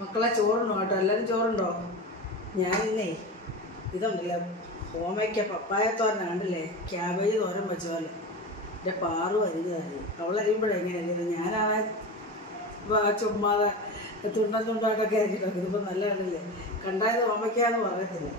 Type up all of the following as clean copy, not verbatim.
മക്കളെ ചോറുണ്ടോ കേട്ടോ? എല്ലാവരും ചോറുണ്ടോ? ഞാനിന്നേ ഇതുണ്ടല്ലോ ഹോമയ്ക്ക പപ്പായത്തോരൻ കണ്ടില്ലേ, ക്യാബേജ് തോരൻ വെച്ച പോലെ എൻ്റെ പാറു അരിഞ്ഞതായി. അവളരിയുമ്പോഴെങ്ങനെ അരിഞ്ഞത്, ഞാനാണ് ചുമ്മാതെ തുണ്ടൊക്കെ അരിഞ്ഞിട്ടുണ്ട്. ഇതിപ്പോൾ നല്ല കണ്ടില്ലേ, കണ്ടായത് ഹോമയ്ക്കാന്ന് പറയത്തില്ല.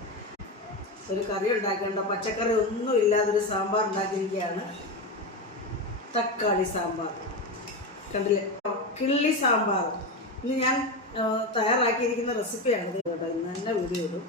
ഒരു കറി ഉണ്ടാക്കേണ്ട, പച്ചക്കറി ഒന്നും ഇല്ലാതൊരു സാമ്പാർ ഉണ്ടാക്കിയിരിക്കുകയാണ്. തക്കാളി സാമ്പാർ കണ്ടില്ലേ, കിള്ളി സാമ്പാർ. ഇന്ന് ഞാൻ തയ്യാറാക്കിയിരിക്കുന്ന റെസിപ്പിയാണിത് കേട്ടോ. ഇന്ന് തന്നെ വീഡിയോ ഇടും.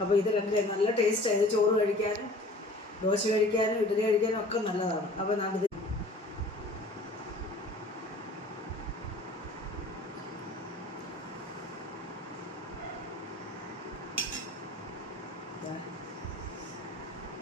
അപ്പോൾ ഇത് കണ്ടില്ലേ, നല്ല ടേസ്റ്റാണ്. ഇത് ചോറ് കഴിക്കാനും ദോശ കഴിക്കാനും ഇഡ്ഡലി കഴിക്കാനും ഒക്കെ നല്ലതാണ്. അപ്പോൾ ഞാനിത്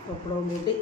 പപ്പടവും കൂട്ടി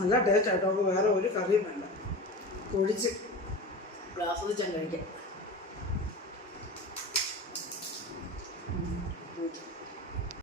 നല്ല ടേസ്റ്റ് ആയിട്ടോ. അപ്പോൾ വേറെ ഒരു കറിയും വേണ്ട, ഒഴിച്ച് ഗ്ലാസ് വെച്ചാൽ കഴിക്കാം.